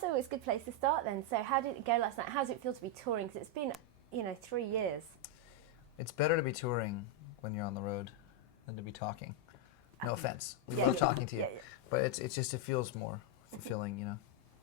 that's always a good place to start then. So how did it go last night? How does it feel to be touring? Because it's been, 3 years. It's better to be touring when you're on the road than to be talking. No offense. We love talking to you. Yeah. But it feels more fulfilling,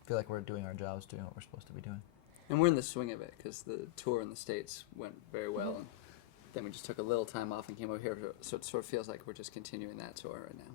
feel like we're doing our jobs, doing what we're supposed to be doing. And we're in the swing of it because the tour in the States went very well. And then we just took a little time off and came over here. So it sort of feels like we're just continuing that tour right now.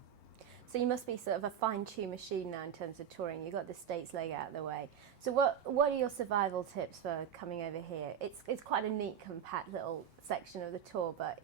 So you must be sort of a fine-tuned machine now in terms of touring. You've got the States leg out of the way. So what are your survival tips for coming over here? It's quite a neat, compact little section of the tour, but,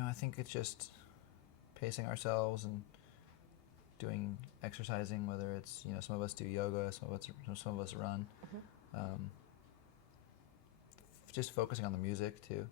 I think it's just pacing ourselves and exercising, whether it's, some of us do yoga, some of us run. Just focusing on the music too,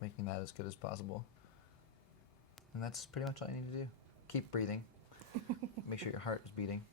making that as good as possible. And that's pretty much all you need to do. Keep breathing. Make sure your heart is beating.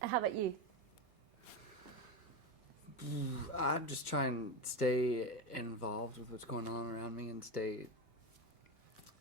How about you? I'm just trying to stay involved with what's going on around me and stay,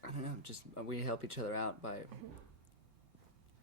I don't know, we help each other out by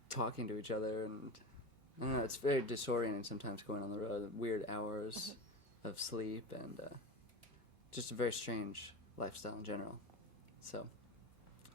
talking to each other, and I don't know, it's very disorienting sometimes going on the road, weird hours of sleep, and just a very strange lifestyle in general. So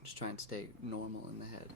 just trying to stay normal in the head.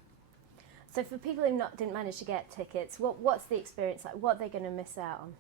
So for people who didn't manage to get tickets, what's the experience like? What are they going to miss out on?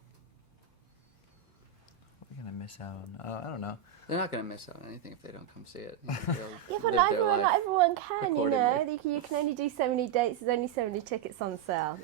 What are we going to miss out on? I don't know. They're not going to miss out on anything if they don't come see it. Yeah, but not everyone can, You can only do so many dates. There's only so many tickets on sale.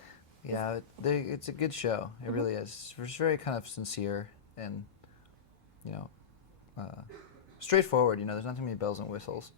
Yeah, it's a good show. It really is. It's very kind of sincere and, straightforward. There's not too many bells and whistles.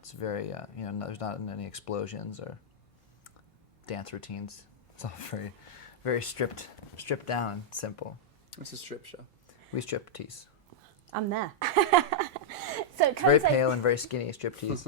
It's very, there's not any explosions or dance routines. It's all very, very stripped down and simple. It's a strip show. We striptease. I'm there. So it very pale and very skinny striptease.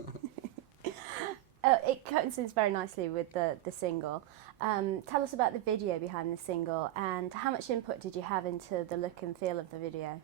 It coincides very nicely with the single. Tell us about the video behind the single, and how much input did you have into the look and feel of the video?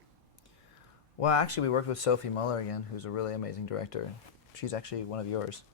Well, actually, we worked with Sophie Muller again, who's a really amazing director. She's actually one of yours.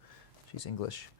She's English.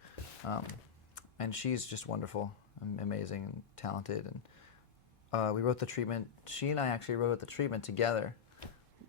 And she's just wonderful and amazing and talented. And we wrote the treatment. She and I actually wrote the treatment together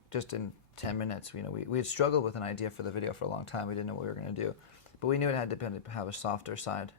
just in 10 minutes. We had struggled with an idea for the video for a long time. We didn't know what we were going to do. But we knew it had to have a softer side.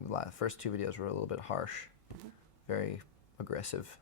The first two videos were a little bit harsh, very aggressive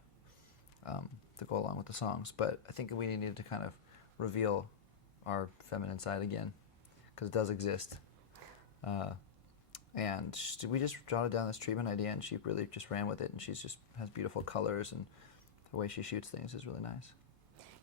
to go along with the songs. But I think we needed to kind of reveal our feminine side again, because it does exist. And we just jotted down this treatment idea, and she really just ran with it, and she just has beautiful colors, and the way she shoots things is really nice.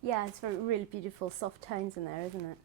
Yeah, it's really beautiful soft tones in there, isn't it?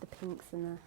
The pinks and the...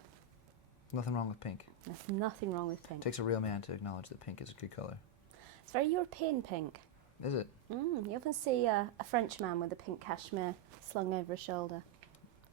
Nothing wrong with pink. There's nothing wrong with pink. It takes a real man to acknowledge that pink is a good color. It's very European pink. Is it? You often see a French man with a pink cashmere slung over his shoulder.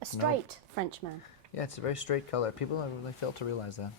A straight French man. Yeah, it's a very straight color. People really fail to realize that.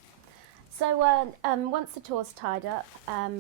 So once the tour's tied up, are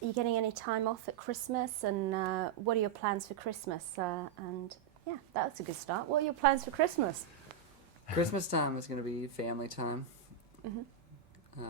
you getting any time off at Christmas? And what are your plans for Christmas? And yeah, that's a good start. What are your plans for Christmas? Christmas time is going to be family time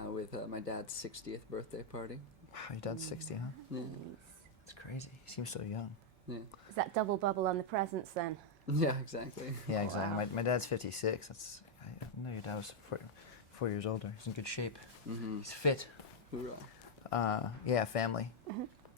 with my dad's 60th birthday party. Wow, your dad's 60, huh? Yeah. That's crazy. He seems so young. Yeah. Is that double bubble on the presents then? Yeah, exactly. Yeah, exactly. Wow. My dad's 56. I know your dad was 4 years older. He's in good shape. He's fit. Hoorah. Yeah, family.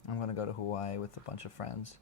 I'm going to go to Hawaii with a bunch of friends,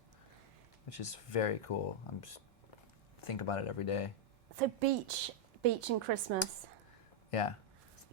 which is very cool. I'm just think about it every day. So beach and Christmas. Yeah.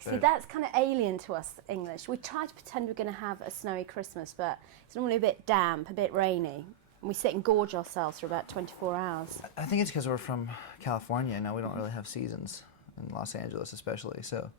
See, that's kind of alien to us English. We try to pretend we're going to have a snowy Christmas, but it's normally a bit damp, a bit rainy. And we sit and gorge ourselves for about 24 hours. I think it's because we're from California. Now we don't really have seasons, in Los Angeles especially, so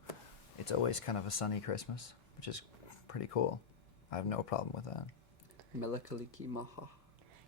it's always kind of a sunny Christmas, which is pretty cool. I have no problem with that. Melakaliki maha.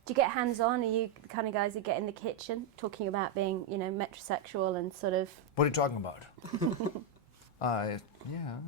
Do you get hands-on? Are you the kind of guys who get in the kitchen talking about being, metrosexual and sort of... What are you talking about? Yeah.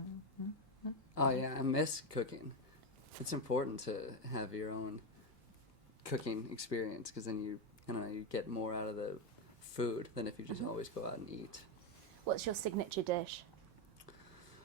Oh yeah, I miss cooking. It's important to have your own cooking experience, because then you get more out of the food than if you just always go out and eat. What's your signature dish?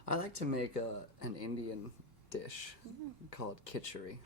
I like to make an Indian dish called kitchery.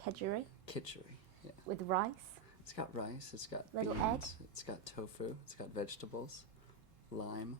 Kedgeree Kitchery, yeah. with rice. It's got rice, it's got Little beans, egg. it's got tofu, it's got vegetables, lime.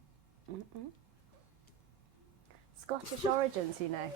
Scottish origins, you know.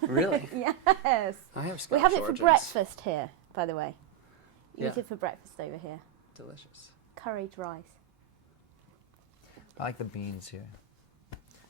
Really? Yes. I have Scottish We have it origins. for breakfast here, by the way. You eat Yeah. it for breakfast over here. Delicious. Curried rice. I like the beans here.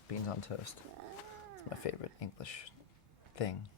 Beans on toast. It's my favorite English thing.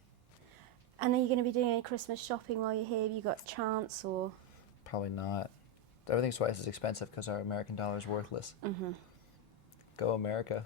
And are you going to be doing any Christmas shopping while you're here? Have you got a chance or? Probably not. Everything's twice as expensive because our American dollar is worthless. Go America.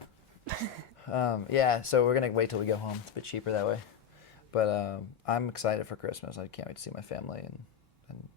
Yeah, so we're going to wait till we go home. It's a bit cheaper that way. But I'm excited for Christmas. I can't wait to see my family and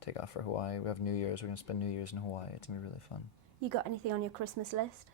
take off for Hawaii. We have New Year's. We're going to spend New Year's in Hawaii. It's going to be really fun. You got anything on your Christmas list?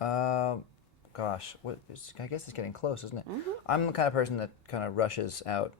Gosh, I guess it's getting close, isn't it? I'm the kind of person that kind of rushes out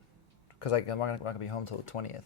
because I'm not going to be home till the 20th,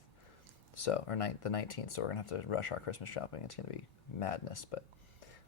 so or the 19th. So we're going to have to rush our Christmas shopping. It's going to be madness, but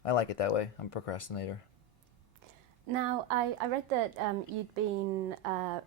I like it that way. I'm a procrastinator. Now, I read that you'd been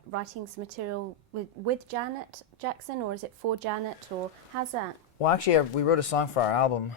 writing some material with Janet Jackson, or is it for Janet, or how's that? Well, actually, we wrote a song for our album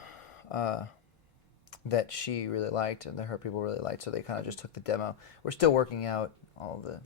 that she really liked and that her people really liked, so they kind of just took the demo. We're still working out all the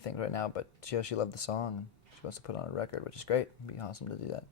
things right now, but she loved the song and she wants to put it on a record, which is great. It'd be awesome to do that.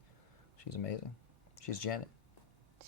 She's amazing. She's Janet.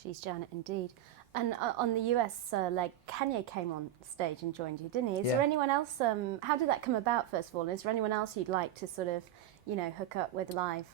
She's Janet indeed. And on the US leg, Kanye came on stage and joined you, didn't he? Is Yeah. there anyone else? How did that come about, first of all? And is there anyone else you'd like to sort of, hook up with live?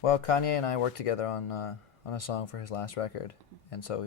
Well, Kanye and I worked together on a song for his last record, and so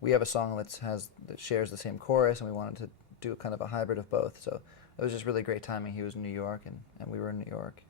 we have a song that shares the same chorus, and we wanted to do kind of a hybrid of both. So it was just really great timing. He was in New York, and we were in New York,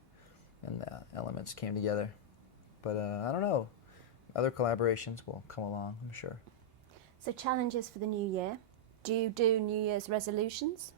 and the elements came together. But I don't know. Other collaborations will come along, I'm sure. So challenges for the new year. Do you do New Year's resolutions?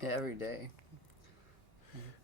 Yeah, every day.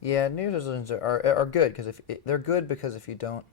Yeah, New Year's resolutions are good because they're good because if you don't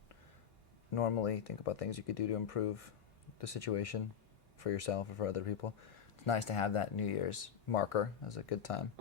normally think about things you could do to improve the situation for yourself or for other people, it's nice to have that New Year's marker as a good time.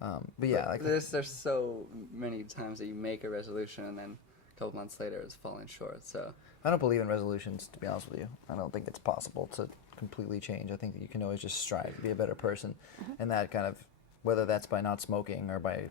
But yeah, like there's so many times that you make a resolution and then a couple months later it's falling short. So I don't believe in resolutions, to be honest with you. I don't think it's possible to completely change. I think that you can always just strive to be a better person, and that kind of, whether that's by not smoking or by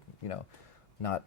not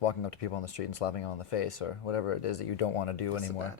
walking up to people on the street and slapping them on the face or whatever it is that you don't want to do it's anymore.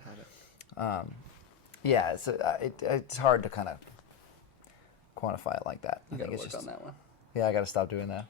a bad habit. Yeah, it's hard to kind of quantify it like that. You I think gotta it's work just on that one. yeah, I got to stop doing that.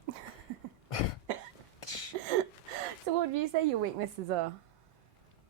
So what would you say your weaknesses are?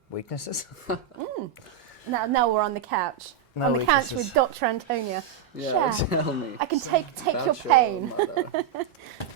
Weaknesses? Now we're on the couch. No on the couch weaknesses. with Dr. Antonia. Yeah, Share. tell me. I can take About your pain. mother.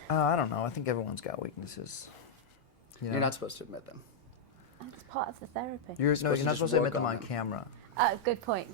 I don't know. I think everyone's got weaknesses. You're not supposed to admit them. It's part of the therapy. You're supposed to not just supposed to admit work them on on them. camera. Good point.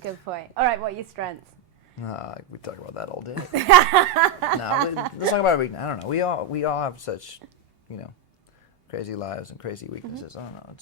All right, what are your strengths? We talk about that all day. No, let's talk about weakness. I don't know. We all have such, crazy lives and crazy weaknesses. I don't know.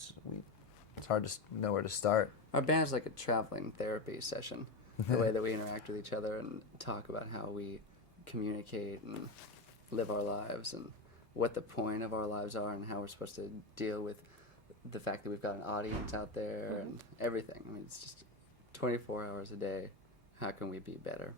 It's hard to know where to start. Our band's like a traveling therapy session. The way that we interact with each other and talk about how we communicate and live our lives and what the point of our lives are and how we're supposed to deal with the fact that we've got an audience out there and everything. I mean, it's just 24 hours a day. How can we be better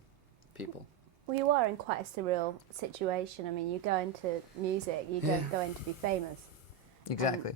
people? Well, you are in quite a surreal situation. I mean, you go into music, you don't go in to be famous. Exactly.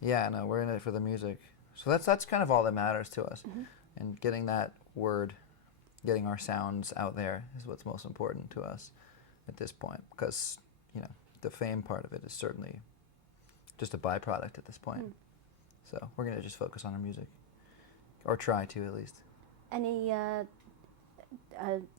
Yeah, no, we're in it for the music. So that's kind of all that matters to us. And getting that word, getting our sounds out there is what's most important to us at this point. Because, the fame part of it is certainly just a byproduct at this point. So we're going to just focus on our music. Or try to, at least. Any,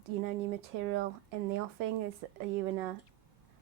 new material in the offing? Are you in a...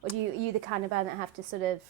Or are you the kind of band that have to sort of,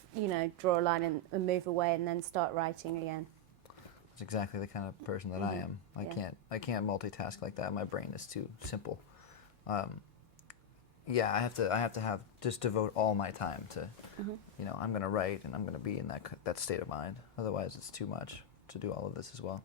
draw a line and move away and then start writing again? That's exactly the kind of person that I am. I can't multitask like that. My brain is too simple. I have to just devote all my time to, I'm going to write and I'm going to be in that state of mind. Otherwise, it's too much to do all of this as well.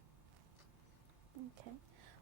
Okay.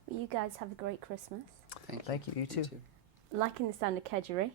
Well, you guys have a great Christmas. Thank you. Thank you. You too. Liking the sound of Kedgeree.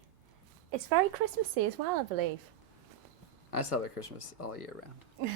It's very Christmassy as well, I believe. I celebrate Christmas all year round.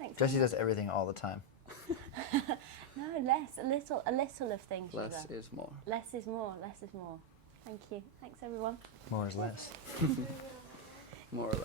Thanks. Jessie does everything all the time. No, less. A little of things. Less Shiva. is more. Less is more. Less is more. Thank you. Thanks, everyone. More is less. More or less.